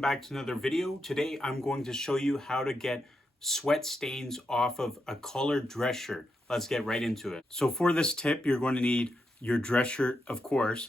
welcome back to another video. Today I'm going to show you how to get sweat stains off of a colored dress shirt. Let's get right into it. So for this tip, you're going to need your dress shirt, of course.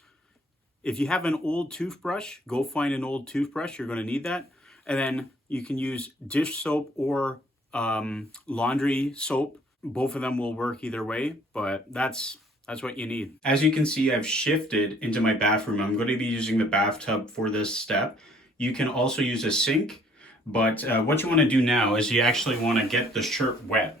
If you have an old toothbrush, go find an old toothbrush. You're going to need that. And then you can use dish soap or laundry soap. Both of them will work either way, but that's what you need. As you can see, I've shifted into my bathroom. I'm going to be using the bathtub for this step. You can also use a sink, but what you want to do now is you actually want to get the shirt wet.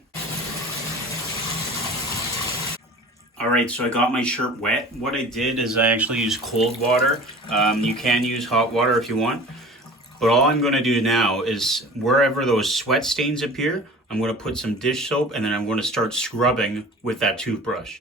All right, so I got my shirt wet. What I did is I actually used cold water. You can use hot water if you want. But all I'm going to do now is wherever those sweat stains appear, I'm going to put some dish soap and then I'm going to start scrubbing with that toothbrush.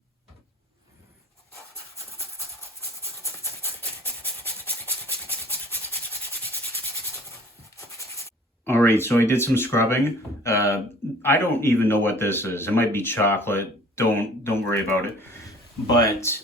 All right, so I did some scrubbing. I don't even know what this is. It might be chocolate. Don't worry about it. But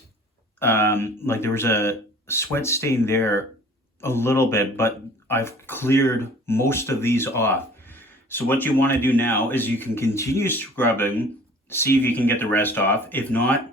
like there was a sweat stain there a little bit, but I've cleared most of these off. So what you want to do now is you can continue scrubbing, see if you can get the rest off. If not,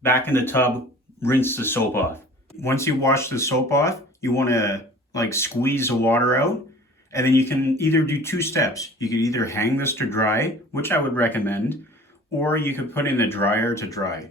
back in the tub, rinse the soap off. Once you wash the soap off, you want to like squeeze the water out. And then you can either do two steps. You could either hang this to dry, which I would recommend, or you could put in the dryer to dry.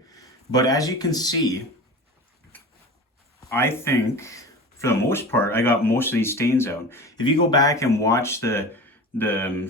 But as you can see, I think for the most part, I got most of these stains out. If you go back and watch the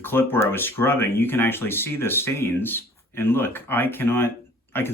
clip where I was scrubbing, you can actually see the stains. And look, I can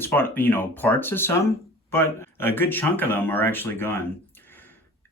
spot, parts of some, but a good chunk of them are actually gone.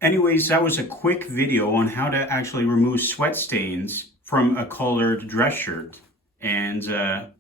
Anyways, that was a quick video on how to actually remove sweat stains from a colored dress shirt. And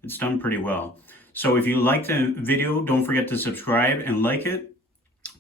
it's done pretty well. So if you liked the video, don't forget to subscribe and like it.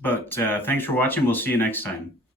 But thanks for watching. We'll see you next time.